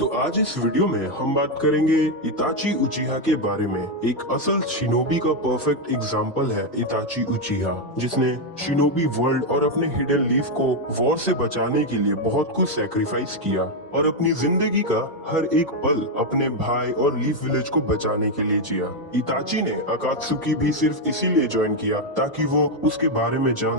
तो आज इस वीडियो में हम बात करेंगे इताची उचिहा के बारे में। एक असल शिनोबी का परफेक्ट एग्जाम्पल है इताची उचिहा, जिसने शिनोबी वर्ल्ड और अपने हिडन लीफ को वॉर से बचाने के लिए बहुत कुछ सैक्रिफाइस किया और अपनी जिंदगी का हर एक पल अपने भाई और लीफ विलेज को बचाने के लिए जिया। इताची ने अकात्सुकी भी सिर्फ इसीलिए ज्वाइन किया ताकि वो उसके बारे में जान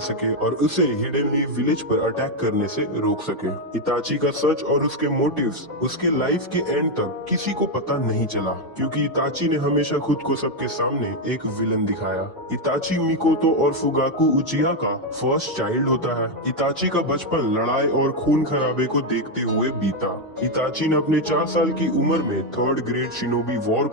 सके और उसे हिडन लीफ विलेज पर अटैक करने से रोक सके। इताची का सच और उसके मोटिव्स उसके लाइफ के एंड तक किसी को पता नहीं चला, क्योंकि इताची ने हमेशा खुद को सबके सामने एक विलन दिखाया। इताची मिकोतो और फुगाकू उचिहा का फर्स्ट चाइल्ड होता है। इताची का बचपन लड़ाई और खून खराबे को देखते हुए बीता। इताची ने अपने 4 साल की उम्र में थर्ड ग्रेड शिनोबी वॉर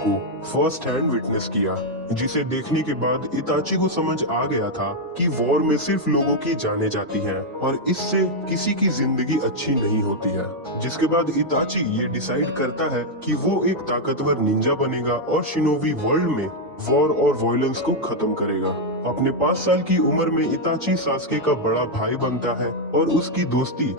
को फर्स्ट हैंड विटनेस किया, जिसे देखने के बाद इताची को समझ आ गया था कि वॉर में सिर्फ लोगों की जाने जाती हैं और इससे किसी की जिंदगी अच्छी नहीं होती है। जिसके बाद इताची ये डिसाइड करता है कि वो एक ताकतवर निंजा बनेगा और शिनोबी वर्ल्ड में वॉर और वायलेंस को खत्म करेगा। अपने 5 साल की उम्र में इताची सास्के का बड़ा भाई बनता है और उसकी दोस्ती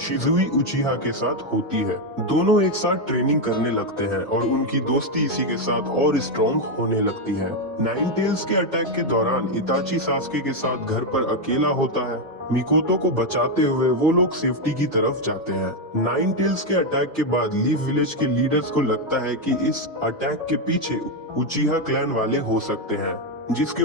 शिजुई उचिहा के साथ होती है। दोनों एक साथ ट्रेनिंग करने लगते हैं और उनकी दोस्ती इसी के साथ और स्ट्रॉन्ग होने लगती है। नाइन टेल्स के अटैक के दौरान इताची सास्के के साथ घर पर अकेला होता है। मिकोतो को बचाते हुए वो लोग सेफ्टी की तरफ जाते हैं। नाइन टेल्स के अटैक के बाद लीफ विलेज के लीडर्स को लगता है कि इस अटैक के पीछे उचिहा क्लैन वाले हो सकते हैं, जिसके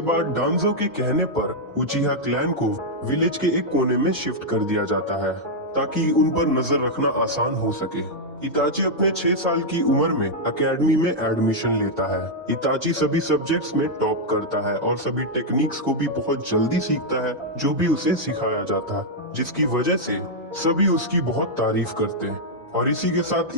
बाद डांजो के कहने पर उचिहा क्लैन को विलेज के एक कोने में शिफ्ट कर दिया जाता है ताकि उन पर नजर रखना आसान हो सके। इताची अपने 6 साल की उम्र में एकेडमी में एडमिशन लेता है। इताची सभी सब्जेक्ट्स में टॉप करता है और सभी टेक्निक्स को भी बहुत जल्दी सीखता है जो भी उसे सिखाया जाता है, जिसकी वजह से सभी उसकी बहुत तारीफ करते हैं और इसी के साथ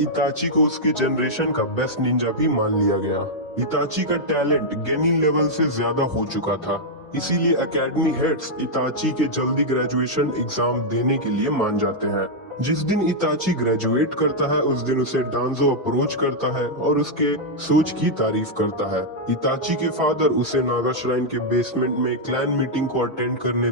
इताची को उसके जनरेशन का बेस्ट निंजा भी मान लिया गया। इताची का टैलेंट गेनिंग लेवल से ज्यादा हो चुका था, इसीलिए एकेडमी हेड्स इताची के जल्दी ग्रेजुएशन एग्जाम देने के लिए मान जाते हैं। जिस दिन इताची ग्रेजुएट करता है उस दिन उसे डांजो अप्रोच करता है और उसके सोच की तारीफ करता है। इताची के फादर उसे नागा श्राइन के बेसमेंट में क्लैन मीटिंग को अटेंड करने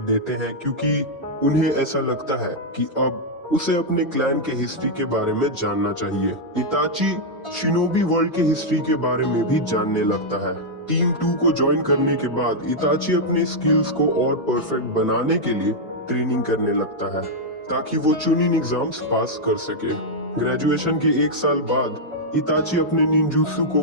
देते हैं, क्योंकि उन्हें ऐसा लगता है कि अब उसे अपने क्लैन के हिस्ट्री के बारे में जानना चाहिए। इताची शिनोबी वर्ल्ड के हिस्ट्री के बारे में भी जानने लगता है। टीम 2 को ज्वाइन करने के बाद इताची अपने स्किल्स को और परफेक्ट बनाने के लिए ट्रेनिंग करने लगता है ताकि वो चुनिन एग्जाम्स पास कर सके। ग्रेजुएशन के 1 साल बाद इताची अपने निंजुत्सु को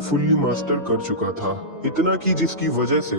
फुल्ली मास्टर कर चुका था, इतना कि जिसकी वजह से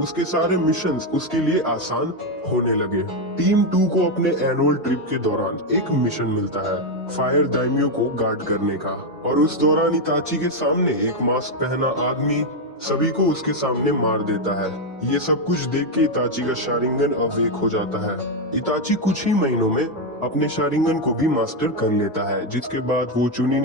उसके सारे मिशंस उसके लिए आसान होने लगे। टीम 2 को अपने एनुअल ट्रिप के दौरान एक मिशन मिलता है फायर दाइमियो को गार्ड करने का, और उस दौरान इताची के सामने एक मास्क पहना आदमी सभी को उसके सामने मार देता है। ये सब कुछ देख के इताची का शारिंगन अवेक हो जाता है। इताची कुछ ही महीनों में अपने शारिंगन को भी मास्टर कर लेता है, जिसके बाद वो चुनिन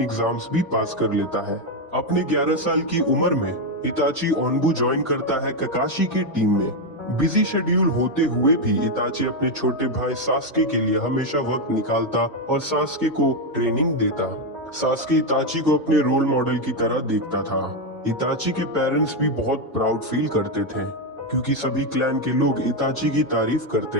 एग्जाम्स भी पास कर लेता है। अपने 11 साल की उम्र में इताची ओनबू ज्वाइन करता है ककाशी की टीम में। बिजी शेड्यूल होते हुए भी इताची अपने छोटे भाई सास्के के लिए हमेशा वक्त निकालता और सास्के को ट्रेनिंग देता। सास्के इताची को अपने रोल मॉडल की तरह देखता था। इताची के पेरेंट्स भी बहुत प्राउड फील करते थे, क्योंकि सभी क्लैन के लोग इताची की तारीफ करते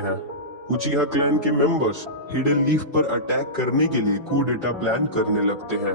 हैं। उचिहा क्लैन के मेंबर्स हिडन लीफ पर अटैक करने के लिए कू डेटा प्लान करने लगते हैं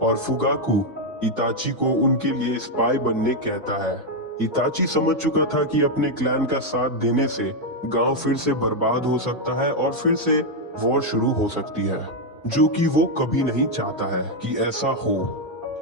और फुगाकू इताची को उनके लिए स्पाई बनने कहता है। इताची समझ चुका था कि अपने क्लैन का साथ देने से गांव फिर से बर्बाद हो सकता है और फिर से वॉर शुरू हो सकती है, जो कि वो कभी नहीं चाहता है कि ऐसा हो।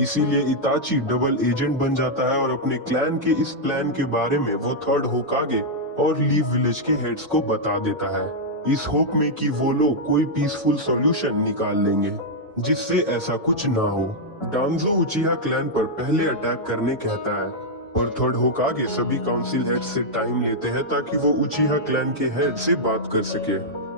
इसीलिए इताची डबल एजेंट बन जाता है और अपने क्लैन के इस प्लान के बारे में वो थर्ड होकागे और लीफ विलेज के हेड्स को बता देता है, इस होप में कि वो लोग कोई पीसफुल सॉल्यूशन निकाल लेंगे जिससे ऐसा कुछ ना हो। डांजो उचिहा क्लैन पर पहले अटैक करने कहता है और थर्ड होकागे सभी काउंसिल हेड से टाइम लेते हैं ताकि वो उचिहा क्लैन के हेड से बात कर सके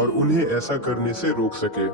और उन्हें ऐसा करने से रोक सके।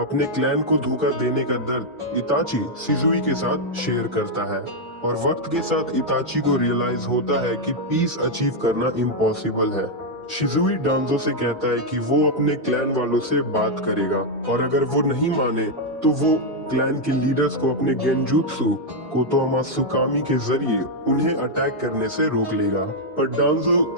अपने क्लैन को धोखा देने का दर्द इताची शिजुई के साथ शेयर करता है और वक्त के साथ इताची को रियलाइज होता है कि पीस अचीव करना इम्पॉसिबल है। शिजुई डांजो से कहता है कि वो अपने क्लैन वालों से बात करेगा और अगर वो नहीं माने तो वो क्लैन के लीडर्स को अपने गेंजुत्सु कोतोमा सुकामी के जरिए उन्हें अटैक करने से रोक लेगा, पर डांजो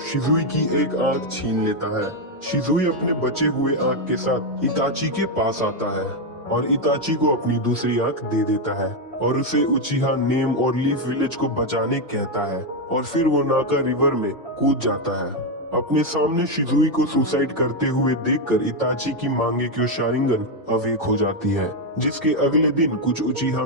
शिजुई की एक आंख छीन लेता है। शिजुई अपने बचे हुए आंख के साथ इताची के पास आता है और इताची को अपनी दूसरी आंख दे देता है और उसे उचिहा नेम और लीफ विलेज को बचाने कहता है और फिर वो नाका रिवर में कूद जाता है। अपने सामने शिजुई को सुसाइड करते हुए देखकर इताची की मांगेक्यो शारिंगन अवेक हो जाती है, जिसके अगले दिन कुछ उचिहा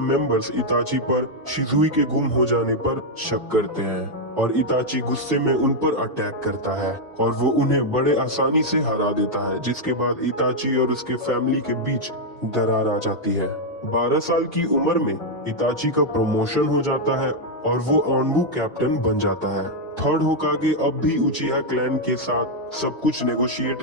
मेंबर्स इताची पर शिजुई के गुम हो जाने पर शक करते हैं और इताची गुस्से में उन पर अटैक करता है और वो उन्हें बड़े आसानी से हरा देता है, जिसके बाद इताची और उसके फैमिली के बीच दरार आ जाती है। 12 साल की उम्र में इताची का प्रमोशन हो जाता है और वो ऑनबू कैप्टन बन जाता है। थर्ड होकागे अब भी उचिहा क्लैन के साथ सब कुछ नेगोशिएट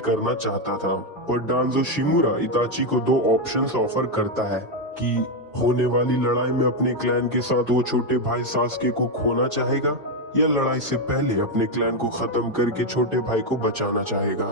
करना चाहता था, पर डांजो शिमुरा इताची को 2 ऑप्शंस ऑफर करता है कि होने वाली लड़ाई में अपने क्लैन के साथ वो छोटे भाई सास्के को खोना चाहेगा या लड़ाई से पहले अपने क्लैन को खत्म करके छोटे भाई को बचाना चाहेगा।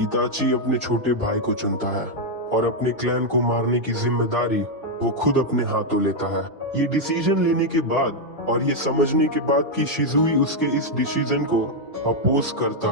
इताची अपने छोटे भाई को चुनता है और अपने क्लैन को मारने की जिम्मेदारी वो खुद अपने हाथों लेता है। ये डिसीजन लेने के बाद और ये समझने के बाद कि शिजुई उसके इस डिसीजन को अपोज करता,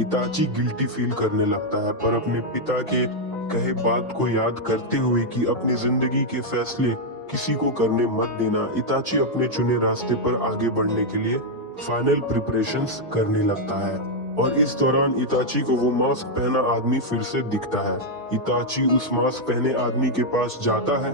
इताची गिल्टी फील करने लगता है, पर अपने पिता के कहे बात को याद करते हुए कि अपनी जिंदगी के फैसले किसी को करने मत देना, इताची अपने चुने रास्ते पर आगे बढ़ने के लिए फाइनल प्रिपरेशंस करने लगता है। और इस दौरान इताची को वो मास्क पहना आदमी फिर से दिखता है। इताची उस मास्क पहने आदमी के पास जाता है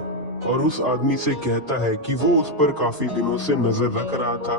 और उस आदमी से कहता है कि वो उस पर काफी दिनों से नजर रख रहा था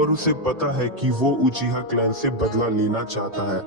और उसे पता है कि वो उचिहा क्लैन से बदला लेना चाहता है,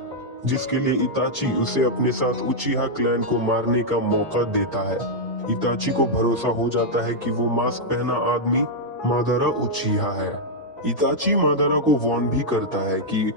जिसके लिए इताची उसे अपने साथ उचिहा क्लैन को मारने का मौका देता है। इताची को भरोसा हो जाता है कि वो मास्क पहना आदमी मादारा उचिहा है। इताची मादारा को वार्न भी करता है कि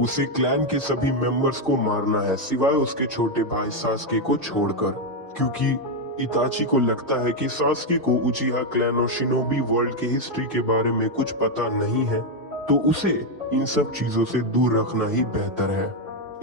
उसे क्लैन के सभी मेंबर्स को मारना है सिवाय उसके छोटे भाई सास्के को छोड़कर, क्योंकि इताची को लगता है कि सास्के को उचिहा क्लैन और शिनोबी वर्ल्ड के हिस्ट्री के बारे में कुछ पता नहीं है, तो उसे इन सब चीजों से दूर रखना ही बेहतर है।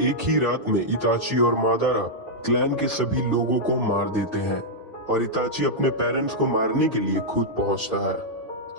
एक ही रात में इताची और मादारा क्लैन के सभी लोगों को मार देते हैं और इताची अपने पेरेंट्स को मारने के लिए खुद पहुंचता है।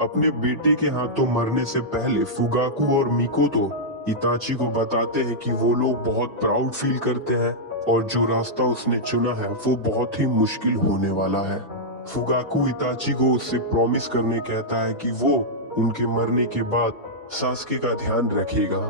अपने बेटे के हाथों मरने से पहले फुगाकू और मिकोतो इताची को बताते हैं कि वो लोग बहुत प्राउड फील करते हैं और जो रास्ता उसने चुना है वो बहुत ही मुश्किल होने वाला है। फुगाकू इताची को उससे प्रॉमिस करने कहता है कि वो उनके मरने के बाद सास्के का ध्यान रखेगा।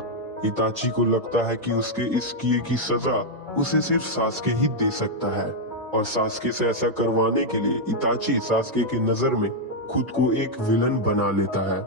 इताची को लगता है कि उसके इस किए की सजा उसे सिर्फ सास्के ही दे सकता है और सास्के से ऐसा करवाने के लिए इताची सास्के की नजर में खुद को एक विलन बना लेता है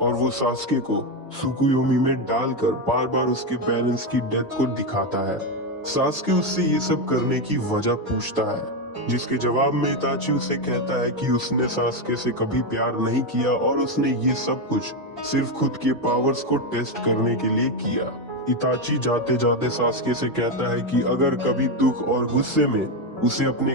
और वो सास्के को सुकुयोमी में डालकर बार बार उसके पेरेंट्स की डेथ को दिखाता है। सास्के उससे ये सब करने की वजह पूछता है, जिसके जवाब में इताची उसे कहता है कि उसने सास्के से कभी प्यार नहीं किया और उसने ये सब कुछ सिर्फ खुद के पावर्स को टेस्ट करने के लिए किया। इताची जाते जाते सास्के से कहता है कि अगर कभी दुख और गुस्से में उसे अपने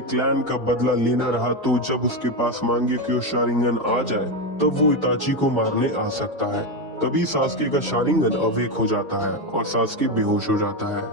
क्लैन का बदला लेना रहा तो जब उसके पास मांगेक्यो शारिंगन आ जाए तब वो इताची को मारने आ सकता है। तभी सास्के का शारिंगन अवेक हो जाता है और सास्के बेहोश हो जाता है।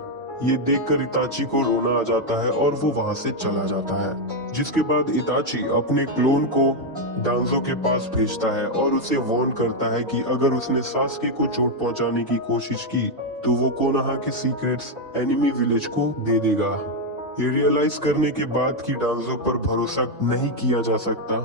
ये देखकर इताची को रोना आ जाता है और वो वहाँ से चला जाता है, जिसके बाद इताची अपने क्लोन को डांजो के पास भेजता है और उसे वार्न करता है कि अगर उसने सास्के को चोट पहुंचाने की कोशिश की तो वो कोनोहा के सीक्रेट्स एनिमी विलेज को दे देगा। ये रियलाइज करने के बाद कि डांजो पर भरोसा नहीं किया जा सकता,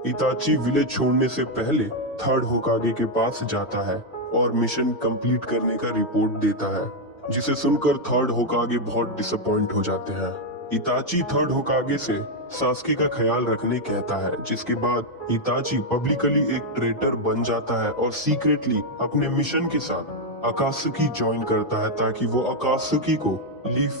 इताची विलेज छोड़ने से पहले थर्ड होकागे के पास जाता है और मिशन कंप्लीट करने का रिपोर्ट देता है, जिसे सुनकर थर्ड होकागे बहुत डिसअपॉइंट हो जाते हैं। इताची थर्ड होकागे से सास्के का ख्याल रखने कहता है, जिसके बाद इताची पब्लिकली एक ट्रेटर बन जाता है और सीक्रेटली अपने मिशन के साथ अकात्सुकी ज्वाइन करता है ताकि वो अकात्सुकी को लीफ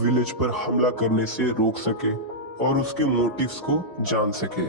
विलेज पर हमला करने से रोक सके और उसके मोटिव्स को जान सके।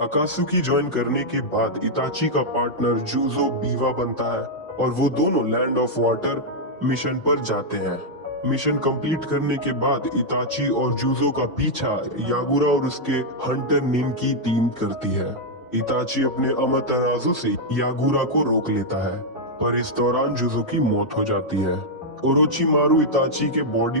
अकात्सुकी ज्वाइन करने के बाद इताची का पार्टनर जूजो बीवा बनता है और वो दोनों लैंड ऑफ वाटर मिशन पर जाते हैं। मिशन कंप्लीट करने के बाद इताची और जूजो का पीछा यागुरा और उसके हंटर निन की टीम करती है। इताची अपने अमतराजु से यागुरा को रोक लेता है, पर इस दौरान जूजो की मौत हो जाती है। ओरोचिमारू इताची के बॉडी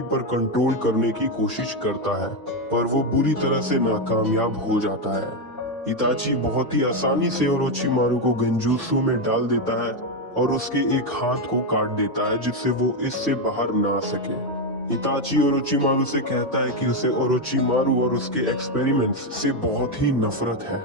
पर कंट्रोल करने की कोशिश करता है, पर वो बुरी तरह से नाकामयाब हो जाता है। इताची बहुत ही आसानी से ओरोचिमारू को गेंजुत्सु में डाल देता है और उसके एक हाथ को काट देता है, जिससे वो इससे बाहर ना आ सके। इताची ओरोचिमारू से कहता है कि उसे ओरोचिमारू और उसके एक्सपेरिमेंट्स से बहुत ही नफरत है।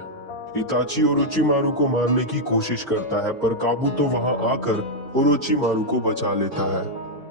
इताची ओरोचिमारू को मारने की कोशिश करता है पर काबुतो वहां आकर ओरोचिमारू को बचा लेता है।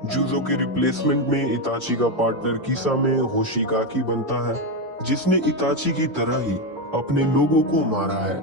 जूजो के रिप्लेसमेंट में इताची का पार्टनर किसामे होशिगाकी बनता है, जिसने इताची की तरह ही अपने लोगों को मारा है।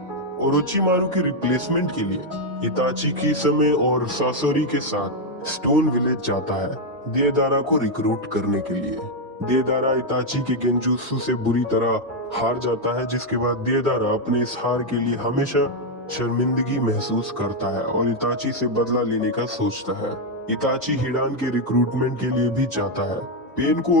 ओरोचिमारू के रिप्लेसमेंट के लिए इताची किसामे और सासोरी के साथ स्टोन विलेज जाता है देदारा को रिक्रूट करने के लिए। देदारा इताची के गेंजुत्सु से बुरी तरह हार जाता है, जिसके बाद देदारा अपने इस हार के लिए हमेशा शर्मिंदगी महसूस करता है और इताची से बदला लेने का सोचता है। इताची हिडान के रिक्रूटमेंट के लिए भी जाता है। पेन को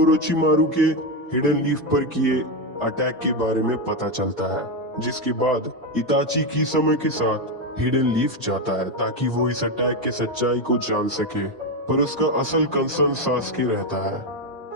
ओरोचिमारू के हिडन लीफ पर किए अटैक के बारे में पता चलता है, जिसके बाद इताची की समय के साथ हिडन लीफ जाता है ताकि वो इस अटैक के सच्चाई को जान सके, पर उसका असल कंसर्न सास्के रहता है।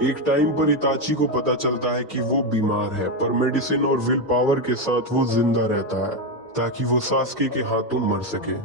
एक टाइम पर इताची को पता चलता है कि वो बीमार है, पर मेडिसिन और विल पावर के साथ वो जिंदा रहता है ताकि वो सास्के के हाथों मर सके।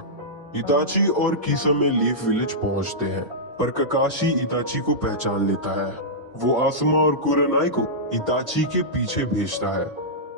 इताची और किसामे लीफ विलेज पहुंचते हैं, पर ककाशी इताची को पहचान लेता है। वो आसुमा और कुरानाई को इताची के पीछे भेजता है।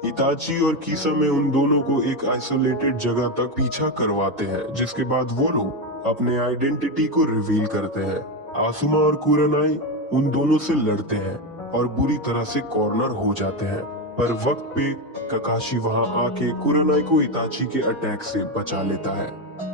इताची और किसामे उन दोनों को एक आइसोलेटेड जगह तक पीछा करवाते हैं, जिसके बाद वो लोग अपने आइडेंटिटी को रिवील करते हैं। आसुमा और कुरानाई उन दोनों से लड़ते हैं और बुरी तरह से कॉर्नर हो जाते हैं, पर वक्त पे ककाशी वहां आके कुरानाई को इताची के अटैक से बचा लेता है।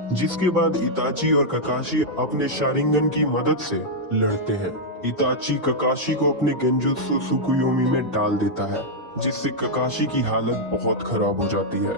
जिसके बाद इताची और ककाशी अपने शारिंगन की मदद से लड़ते हैं। इताची ककाशी को अपने गेंजुत्सु सुकुयोमी में डाल देता है, जिससे ककाशी की हालत बहुत खराब हो जाती है।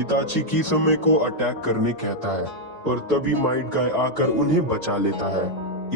इताची किसामे को अटैक करने कहता है, पर तभी माइट गाय आकर उन्हें बचा लेता है।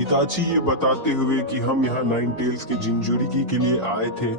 इताची ये बताते हुए कि हम यहाँ नाइन टेल्स के जिंजुरिकी के लिए आए थे,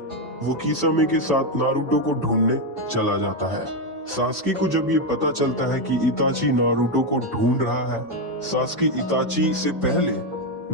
वो किसामे के साथ नारुतो को ढूंढने चला जाता है। सास्के को जब ये पता चलता है कि इताची नारुतो को ढूंढ रहा है, सास्के इताची से पहले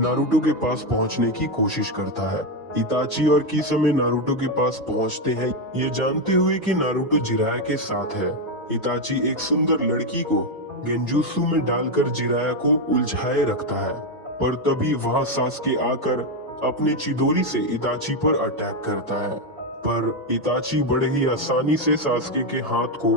नारुतो के पास पहुंचने की कोशिश करता है। इताची और किसामे नारुतो के पास पहुंचते हैं, ये जानते हुए कि नारुतो जिराया के साथ है। इताची एक सुंदर लड़की को गेंजुत्सु में डालकर जिराया को उलझाए रखता है, पर तभी वहां सास्के आकर अपने चिदोरी से इताची पर अटैक करता है, पर इताची बड़े ही आसानी से सास्के के हाथ को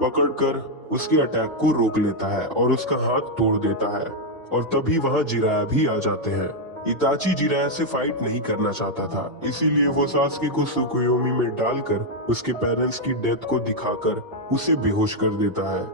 पकड़कर उसके अटैक को रोक लेता है और उसका हाथ तोड़ देता है। और तभी वहां जिराया भी आ जाते हैं। इताची जिराया से फाइट नहीं करना चाहता था, इसीलिए वो सास्के को सुकुयोमी में डालकर उसके पेरेंट्स की डेथ को दिखाकर उसे बेहोश कर देता है।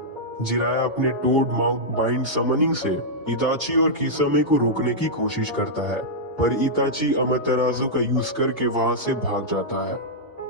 जिराया अपने टोड माउथ बाइंड समनिंग से इताची और किसामे को रोकने की कोशिश करता है, पर इताची अमातेराजु का यूज करके वहां से भाग जाता है।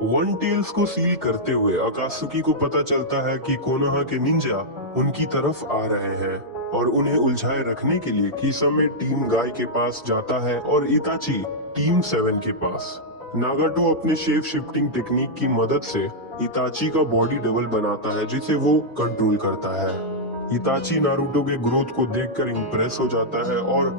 वन टेल्स को सील करते हुए अकात्सुकी को पता चलता है कि कोनोहा के निंजा उनकी तरफ आ रहे हैं और उन्हें उलझाए रखने के लिए किसामे टीम गाय के पास जाता है और इताची टीम 7 के पास। नागाटो अपने शेप शिफ्टिंग टेक्निक की मदद से इताची का बॉडी डबल बनाता है, जिसे वो कंट्रोल करता है। इताची नारुतो के ग्रोथ को देखकर इम्प्रेस हो जाता है और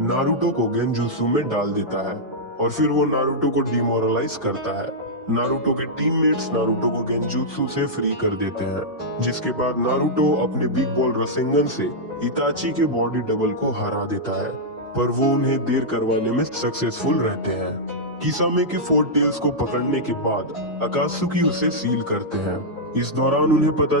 नारुतो को गेंजुत्सु में डाल देता है और फिर वो नारुतो को डिमोरलाइज करता है। नारुतो के टीममेट्स नारुतो को गेंजुत्सु से फ्री कर देते हैं, जिसके बाद नारुतो अपने बिग बॉल रसेंगन से इताची के बॉडी डबल को हरा देता है, पर वो उन्हें देर करवाने में सक्सेसफुल रहते हैं। किसामे के 4 टेल्स को पकड़ने के बाद अकात्सुकी उसे सील करते हैं। इस दौरान उन्हें पता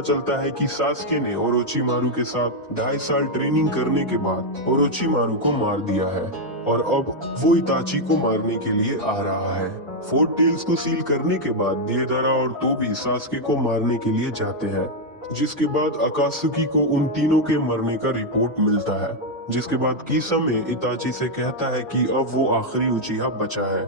चलता है कि सास्के ने ओरोचिमारू के साथ 2.5 साल ट्रेनिंग करने के बाद ओरोचिमारू को मार दिया है और अब वो इताची को मारने के लिए आ रहा है। 4 टेल्स को सील करने के बाद देदारा और तोबी सास्के को मारने के लिए जाते हैं, जिसके बाद अकात्सुकी को उन तीनों के मरने का रिपोर्ट मिलता है। जिसके बाद किसामे इताची से कहता है कि अब वो आखिरी उचिहा बचा है,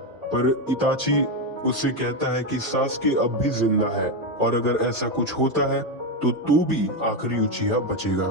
पर इताची उससे कहता है कि सास्के अब भी जिंदा है और अगर ऐसा कुछ होता है तो तू भी आखिरी उचिहा बचेगा।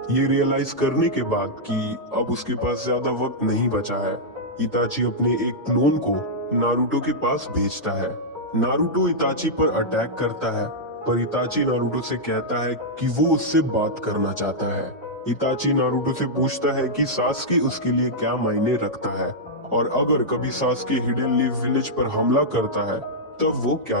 ये रियलाइज करने के बाद कि अब उसके पास ज्यादा वक्त नहीं बचा है, इताची अपने एक क्लोन को नारुतो के पास भेजता है। नारुतो इताची पर अटैक करता है, पर इताची नारुतो से कहता है कि वो उससे बात करना चाहता है। इताची नारुतो से पूछता है कि सास्के उसके लिए क्या मायने रखता है और अगर कभी सास्के हिडन लीफ विलेज पर हमला करता है तब वो क्या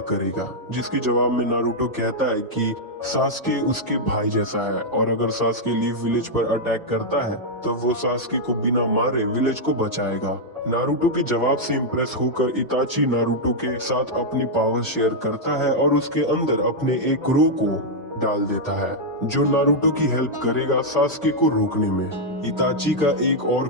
करेगा। जिसके जवाब में नारुतो कहता है कि सास्के उसके भाई जैसा है और अगर सास्के लीफ विलेज पर अटैक करता है तो वो सास्के को बिना मारे विलेज को बचाएगा। नारुतो के जवाब से इम्प्रेस होकर इताची नारुतो के साथ अपनी पावर शेयर करता है और उसके अंदर अपने एक क्रो को डाल देता है जो नारुतो की हेल्प करेगा सास्के को रोकने में। इताची का एक और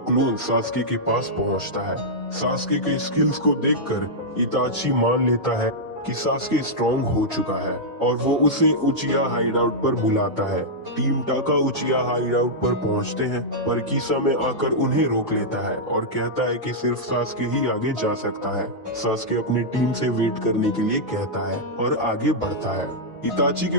क्लोन सास्के के पास पहुंचता है। सास्के के स्किल्स को देखकर इताची मान लेता है कि सास्के स्ट्रॉन्ग हो चुका है और वो उसे उचिया हाइडआउट पर बुलाता है। टीम टाका उचिया हाइडआउट पर पहुंचते हैं पर कीसा में आकर उन्हें रोक लेता है और कहता है कि सिर्फ सास्के ही आगे जा सकता है। सास्के अपनी टीम से वेट करने के लिए कहता है और आगे बढ़ता है। इताची के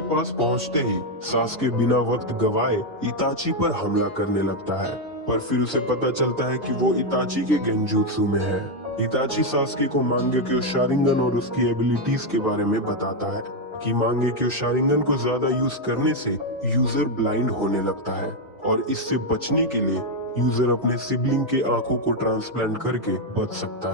पास पहुंचते ही सास्के बिना वक्त गवाए इताची पर हमला करने लगता है पर फिर उसे पता चलता है कि वो इताची के गेंजुत्सु में है। इताची सास्के को मांगेक्यो शारिंगन और उसकी एबिलिटीज के बारे में बताता है कि मांगेक्यो शारिंगन को ज्यादा यूज करने से यूजर ब्लाइंड होने लगता है और इससे बचने के लिए यूजर अपने सिबलिंग के आंखों को ट्रांसप्लांट करके बच सकता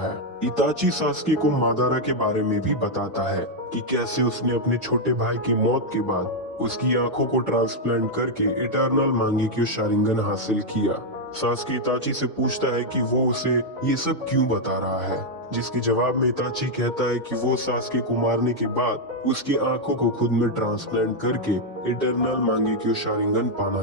है। इताची सास्के को मादारा के बारे में भी बताता है कि कैसे उसने अपने छोटे भाई की मौत के बाद उसकी आंखों को ट्रांसप्लांट करके इटर्नल मांगेक्यो शारिंगन हासिल किया। सास्के इताची से पूछता है कि वो उसे ये सब क्यों बता रहा है, जिसके जवाब में इताची कहता है कि वो सास्के को मारने के बाद उसकी आंखों को खुद में ट्रांसप्लांट करके इटर्नल मांगेक्यो शारिंगन पाना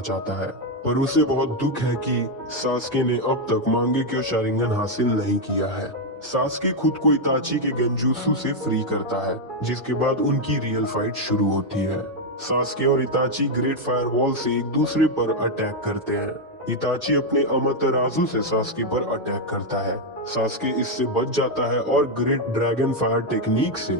चाहता है पर उसे बहुत दुख है कि सास्के ने अब तक मांगेक्यो शारिंगन हासिल नहीं किया है। सास्के खुद को इताची के गेंजुत्सु से फ्री करता है जिसके बाद उनकी रियल फाइट शुरू होती है। सास्के और इताची ग्रेट फायरवॉल से एक दूसरे पर अटैक करते हैं। इताची अपने अमातेराजु से सास्के पर अटैक करता है। सास्के इससे बच जाता है और ग्रेट ड्रैगन फायर टेक्निक से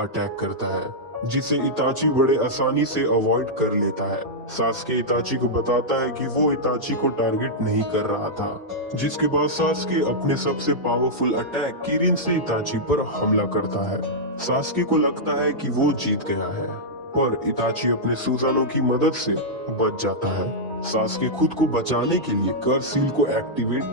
अटैक करता है जिसे इताची बड़े आसानी से अवॉइड कर लेता है। सास्के इताची को बताता है कि वो इताची को टारगेट नहीं कर रहा था, जिसके बाद सास्के अपने सबसे पावरफुल अटैक किरिन से इताची पर हमला करता है। सास्के को लगता है कि वो जीत गया है पर इताची अपने सुजानो की मदद से बच जाता है। सास्के खुद को बचाने के लिए कर्स सील को एक्टिवेट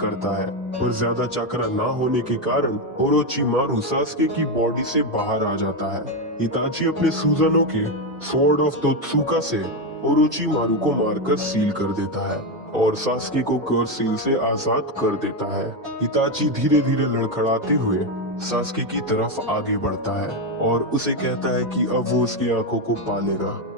करता है पर ज्यादा चक्रा ना होने के कारण ओरोचिमारू सास्के की बॉडी से बाहर आ जाता है। इताची अपने सुजानो के स्वॉर्ड ऑफ तोत्सुका से ओरोचिमारू को मारकर सील कर देता है और सास्के को कर्स सील से आजाद कर देता है। इताची धीरे धीरे लड़खड़ाते हुए सास्के की तरफ आगे बढ़ता है और उसे कहता है कि अब वो उसकी आंखों को पालेगा।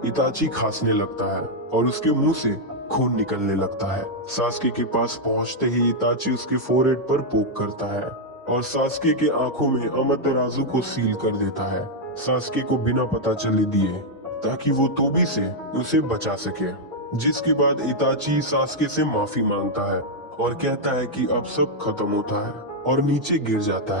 इताची खांसने लगता है और उसके मुंह से खून निकलने लगता है। सास्के के पास पहुंचते ही इताची उसके फोरहेड पर पोक करता है और सास्के के आंखों में अमातेराजु को सील कर देता है सास्के को बिना पता चले दिए ताकि वो तोबी से उसे बचा सके। जिसके बाद इताची सास्के से माफी मांगता है और कहता है कि अब सब खत्म होता है और नीचे गिर जाता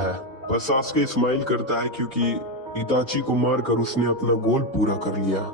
है पर सास्के स्माइल करता है क्योंकि इताची को मारकर उसने अपना गोल पूरा कर लिया।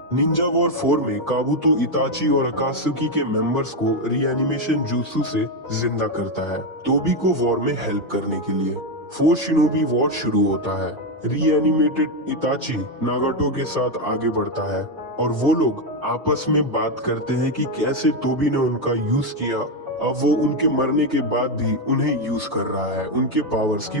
निंजा वॉर 4 में काबुतो इताची और अकात्सुकी के मेंबर्स को रीएनिमेशन जुत्सु से जिंदा करता है तोबी को वॉर में हेल्प करने के लिए। 4 शिनोबी वॉर शुरू होता है। रीएनिमेटेड इताची नागाटो के साथ आगे बढ़ता है और वो लोग आपस में बात करते हैं कि कैसे तोबी ने उनका यूज किया। अब वो उनके मरने के बाद भी उन्हें यूज कर रहा है उनके पावर्स की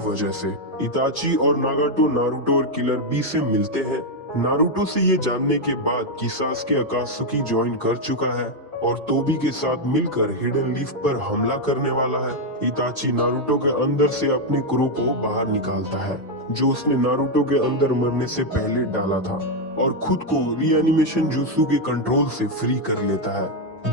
वजह से। इताची और नागाटो नारुतो और किलर बी से मिलते हैं। नारुतो से ये जानने के बाद कि सास्के अकात्सुकी ज्वाइन कर चुका है और तोबी के साथ मिलकर हिडन लीफ पर हमला करने वाला है, इताची नारुतो के अंदर से अपने क्रो को बाहर निकालता है जो उसने नारुतो के अंदर मरने से पहले डाला था और खुद को रीएनिमेशन जुत्सु के कंट्रोल से फ्री कर लेता है।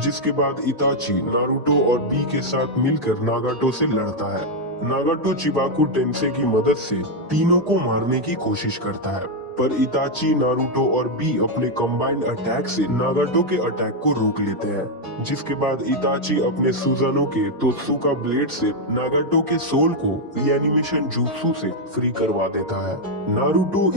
जिसके बाद इताची नारुतो और बी के साथ मिलकर नागाटो से लड़ता है। नागाटो चिबाकू टेंसे की मदद से तीनों को मारने की कोशिश करता है पर इताची नारुतो और बी अपने कंबाइंड अटैक से नागाटो के अटैक को रोक लेते हैं। जिसके बाद इताची अपने सुजानो के तोत्सुका ब्लेड से नागाटो के सोल को रीएनिमेशन जुत्सु से फ्री करवा देता है। नारुतो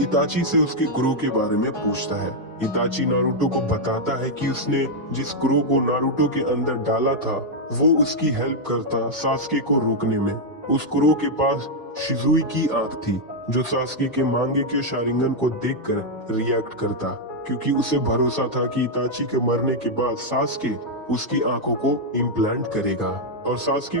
इताची से उसके क्रो के बारे में पूछता है। इताची नारुतो को बताता है कि उसने जिस क्रो को नारुतो के अंदर डाला था वो उसकी हेल्प करता सास्के को रोकने में। उस क्रो के पास शिजुई की आंख थी जो सास्के के मांगेक्यो शारिंगन को देखकर रिएक्ट करता क्योंकि उसे भरोसा था कि इताची के मरने के बाद सास्के उसकी आंखों को इम्प्लांट करेगा और सास्के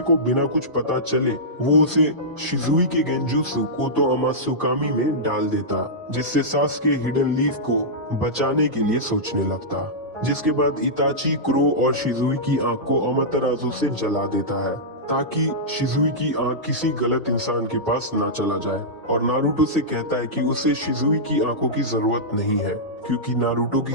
को बिना कुछ पता चले वो उसे शिजुई के गेंजुत्सु कोतो अमात्सुकामी में डाल देता, जिससे सास्के हिडन लीफ को बचाने के लिए सोचने लगता। जिसके बाद इताची क्रो और शिजुई की आंख को अमातेराजु से जला देता है ताकि शिजुई की आंख किसी गलत इंसान के पास ना चला जाए, और नारुतो से कहता है कि उसे शिजुई की आंखों की जरूरत नहीं है क्योंकि नारुतो की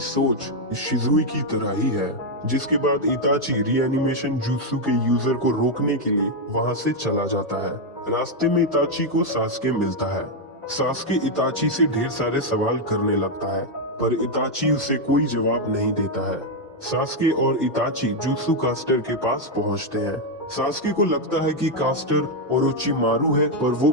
सोच शिजुई की तरह ही है। जिसके बाद इताची रीएनिमेशन जुत्सु के यूजर को रोकने के लिए वहां से चला जाता है। रास्ते में इताची को सास्के मिलता है। सास्के इताची से ढेर सारे सवाल करने लगता है पर इताची उसे कोई जवाब नहीं देता है। सास्के और इताची जुत्सु कास्टर के पास पहुंचते हैं। सास्के को लगता है कि कास्टर ओरोचिमारू है पर वो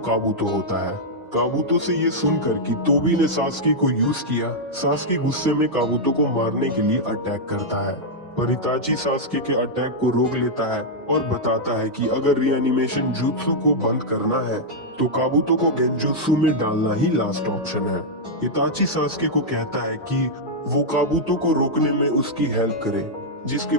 काबुतो होता है। काबुतो से ये सुनकर कि तोबी ने सास्के को यूज किया, सास्के गुस्से में काबुतो को मारने के लिए अटैक करता है पर इताची सास्के के अटैक को रोक लेता है और बताता है कि अगर रीएनिमेशन जुत्सु को बंद करना है तो काबुतो को गेंजुत्सु में डालना ही लास्ट ऑप्शन है। इताची सास्के को कहता है कि वो काबुतो को रोकने में उसकी हेल्प करे, जिसके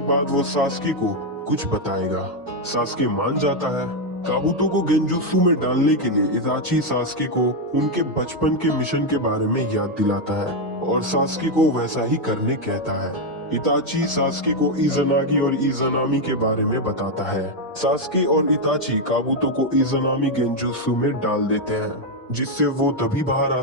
बाद वो सास्के को कुछ बताएगा। सास्के मान जाता है। काबुतो को गेंजुत्सु में डालने के लिए इताची सास्के को उनके बचपन के मिशन के बारे में याद दिलाता है और सास्के को वैसा ही करने कहता है। इताची सास्के को इज़नागी और इज़नामी के बारे में बताता है। सास्के और इताची काबुतो को इज़नामी गेंजुत्सु में डाल देते हैं, जिससे वो तभी बाहर आ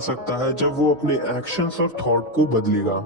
सकता है जब वो अपने एक्शंस और थॉट को बदलेगा।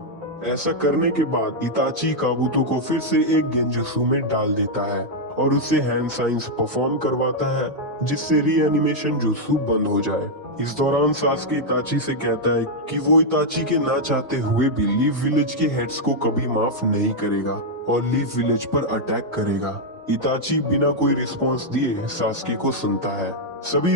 ऐसा करने के बाद इताची काबुतो को फिर से एक गेंजुत्सु में डाल देता है और उसे हैंड साइंस परफॉर्म करवाता है, जिससे रीएनिमेशन जुत्सु बंद हो जाए। इस दौरान सास्के इताची से कहता है कि वो इताची के ना चाहते हुए भी लीफ विलेज के हेड्स को कभी माफ नहीं करेगा और लीफ विलेज पर अटैक करेगा। इताची बिना कोई रिस्पॉन्स दिए सास्के को सुनता है। सभी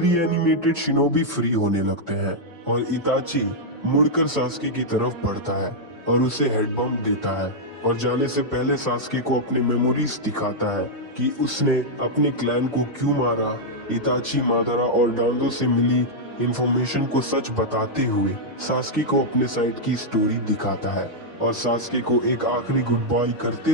रीएनिमेटेड शिनोबी फ्री होने लगते हैं और इताची मुड़कर सास्के की तरफ बढ़ता है और उसे हेड बम्प देता है और जाने से पहले सास्के को अपने मेमोरीज दिखाता है कि उसने अपने क्लैन को क्यों मारा। इताची मादारा और डांदो से मिली इंफॉर्मेशन को सच बताते हुए सास्के को अपने साइड की स्टोरी दिखाता है और सास्के को एक आखिरी गुड बाय करते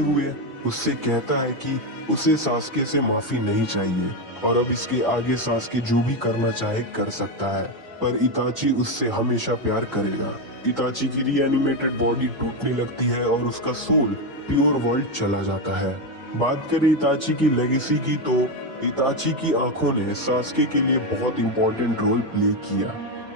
हुए उससे कहता है कि उसे सास्के से माफी नहीं चाहिए और अब इसके आगे सास्के जो भी करना चाहे कर सकता है, पर इताची उससे हमेशा प्यार करेगा। इताची की रीएनिमेटेड बॉडी टूटने लगती है और उसका सोल प्योर वर्ल्ड चला जाता है। बात करें इताची की लेगेसी की तो इताची की आंखों ने सास्के के लिए बहुत इंपॉर्टेंट रोल प्ले किया,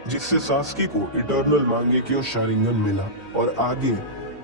जिससे सास्के को इटर्नल मांगेक्यो शारिंगन मिला और आगे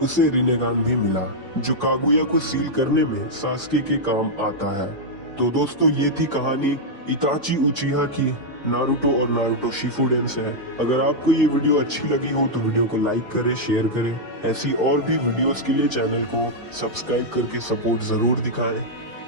उसे रिनेगान भी मिला, जो कागुया को सील करने में सास्के के काम आता है। तो दोस्तों ये थी कहानी इताची उचिहा की नारुतो और नारुतो शिपुडेन से। अगर आपको ये वीडियो अच्छी लगी हो तो वीडियो को लाइक करें, शेयर करें। ऐसी और भी वीडियोस के लिए चैनल को सब्सक्राइब करके सपोर्ट जरूर दिखाएं।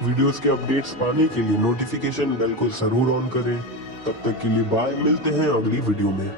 वीडियोस के अपडेट्स पाने के लिए नोटिफिकेशन बेल को जरूर ऑन करें। तब तक के लिए बाय, मिलते हैं अगली वीडियो में।